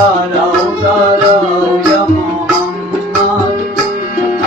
দাঁড়াও দাঁড়াও ইয়া মুহাম্মদ,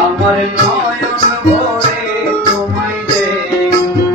আমার নয়ন ভরে তোমায় দেখবো,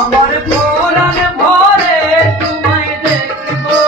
আমার পরাণ ভরে তোমায় দেখবো,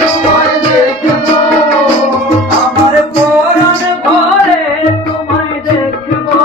তোমায় দেখবো, আমার পরাণ ভরে তোমায় দেখবো,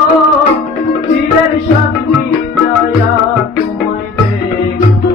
দিলের শান্তি দয়া তোমায় দেখবো।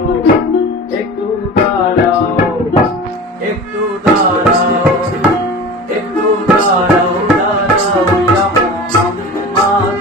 একটু দাঁড়াও, একটু দাঁড়াও, একটু দাঁড়াও দাঁড়াও ইয়া মুহাম্মদ,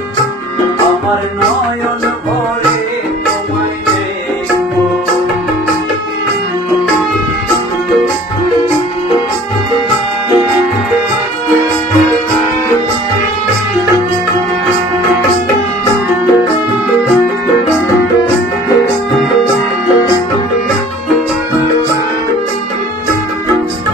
আমার নয়ন ভরে তোমায় দেখবো।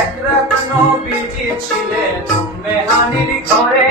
এক রাত নবীজি ছিলেন মেহানির ঘরে,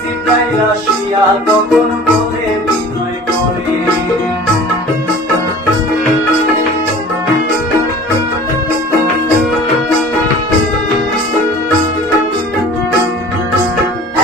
জিবরাইল আসিয়া তখন বলে বিনয় করে,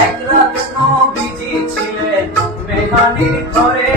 এক রাত নবীজি ছিলেন মেহানির ঘরে,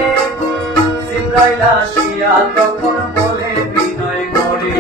জিবরাইল আসিয়া তখন বলে বিনয় করে,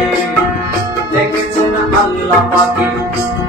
দেখেছেন আল্লাহ পাকে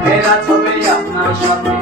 মেরাজ হবে আপনার সাথে,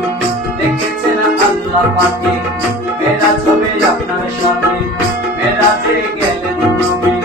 দেখেছেন আল্লাহ পাকে মেরাজ হবে আপনার সাথে, মেরাজে গেলেন নবী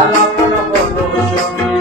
আলাপ হলো সবই,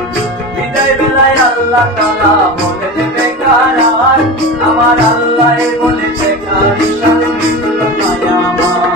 বিদায় বেলায় আল্লাহ তাআলা বলে দেবে কারার, আমার আল্লাহ বলেছে কারিশান মিলল মায়া আমার।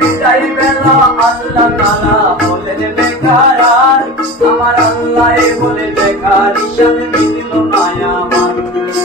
বিদায় বেলা আল্লাহ তাআলা বলে দেবে কারার, আমার আল্লাহ বলে দেখার ঈশান মিলল মায়া আমার।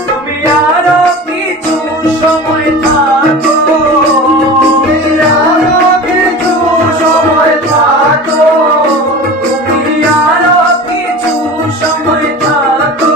তুমি আরো কিছু সময় থাকো, তুমি আরো কিছু সময় থাকো, তুমি আরো কিছু সময় থাকো,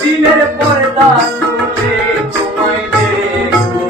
দিনের পর্দা তুলে তোমায় দেখবো।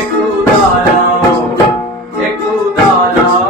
একটু দাঁড়াও, একটু দাঁড়াও,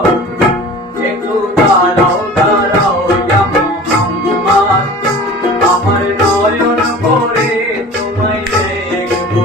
একটু দাঁড়াও দাঁড়াও ইয়া মুহাম্মদ, আমার নয়ন ভরে তোমায় দেখবো।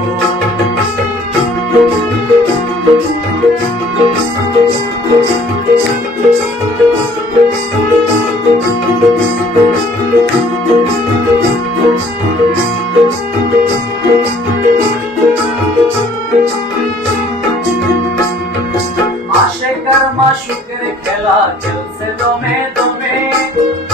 আশেকার মাশুকের খেলা চলছে দমে দমে,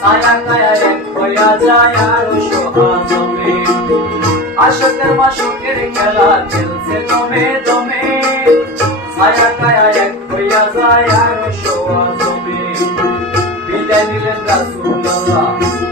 ছায়া কায়া এক হইয়া যায় আরো সোহা জমে। আশেকার মাশুকের খেলা চলছে দমে দমে, ছায়া কায়া এক হইয়া যায় আরো সোহা জমে। বিদায় নিলেন রাসূলুল্লাহ,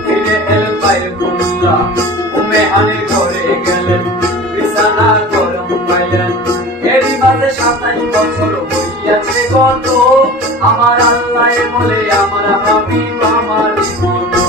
ফিরে এলেন বাইতুল্লাহ, মেহানির ঘরে গেলেন, বিছানা গরম পাইলেন, এরই মাঝে 27 বছর হইয়াছে গত, আমার আল্লাহ বলে আমার হাবিব আমার মতো।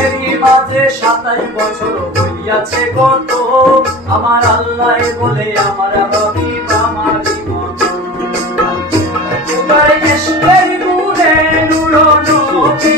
এরই মাঝে 27 বছর হইয়াছে গত, আমার আল্লাহ বলে আমার হাবিব আমার মতো। তোমার ইশকের নূরে নূর নবী,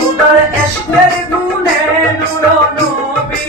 তোমার ইশকের নূরে নূর নবী,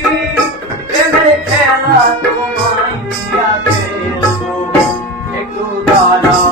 প্রেমের খেলা তোমায় দিয়া খেলবো। একটু দাঁড়াও,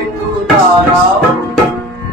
একটু দাঁড়াও,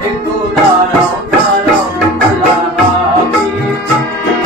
একটু দাঁড়াও দাঁড়াও আল্লাহ হাবিব,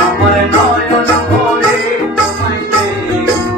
আমার নয়ন ভরে তোমায় দেখবো।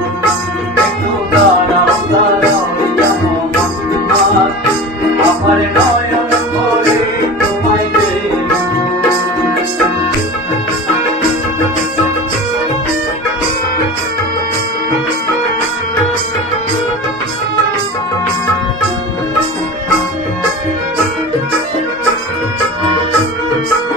একটু দাঁড়াও দাঁড়াও ইয়া মুহাম্মদ,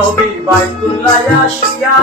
নবী বাইতুল্লাহ আসিয়া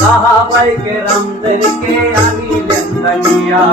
সাহাবায়ে কেরামদেরকে আনিলেন দানিয়া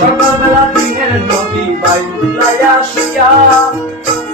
সকালবেলা দিনের নবী বাইতুল্লাহ আসিয়া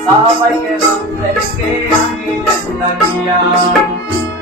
সাহাবায়ে কেরামদেরকে আনিলেন দানিয়া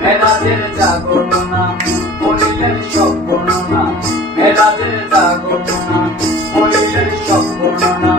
মেরাজের জাগরণা বলিলেন সব বর্ণনা মেরাজের জাগরণা বলিলেন সব বর্ণনা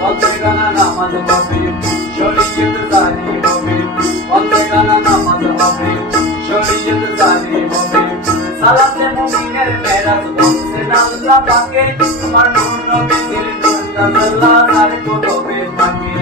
বলতে গানা নামাজ হবে শরীয়ত জারি হবে বলতে গানা নামাজ হবে শরীয়ত জারি হবে সালাতে মুমিনের মেরাজ বলছেন আল্লাহ পাকে আমার নূর নবীর নূর তাআলা তার কদমে থাকে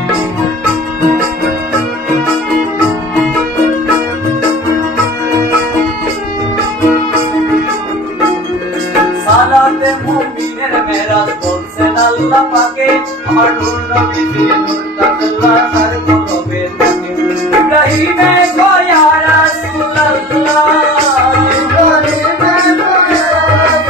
সালাতে মুমিনের মেরাজ বলছেন আল্লাহ পাকে আমার নূর নবীর নূর তাআলা তার কদমে থাকে ইব্রাহিমে গো ইয়া রাসূলুল্লাহ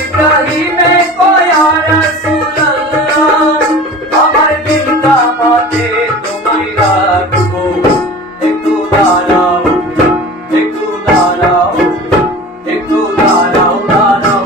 ইব্রাহিমে গো ইয়া রাসূলুল্লাহ আমার দিলটা বাতে তোমায় রাখবো একটু দাঁড়াও একটু দাঁড়াও একটু দাঁড়াও দাঁড়াও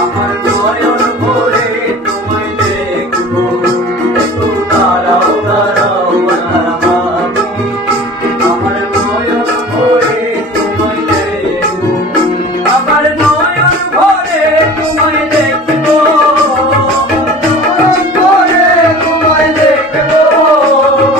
আমার নয়ন ভরে তোমায় দেখবো একটু দাঁড়াও দাঁড়াও আমার নয়ন ভরে তোমায় দেখবো আমার নয়ন ভরে তোমায় দেখবো ভরে তোমায় দেখবো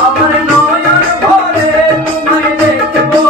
আমার নয়ন ভরে তোমায় দেখবো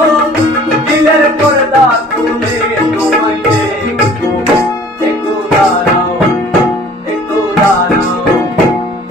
দিলের পর্দা খুলে তোমায় দেখবো একটু দাঁড়াও একটু দাঁড়াও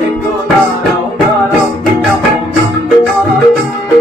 একটু দাঁড়াও দাঁড়াও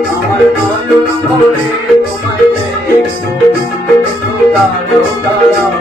আমার নয়ন ভরে তোমায় দেখবো একটু দাঁড়াও দাঁড়াও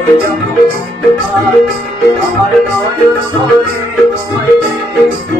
আমার নয়ন ভরে তোমায় দেখবো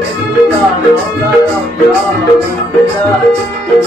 একটু দাঁড়াও দাঁড়াও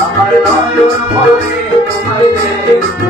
আমার নয়ন ভরে তোমায় দেখবো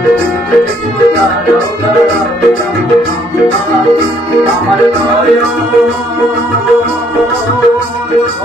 একটু দাঁড়াও দাঁড়াও আমার নয়ন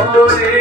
ভরে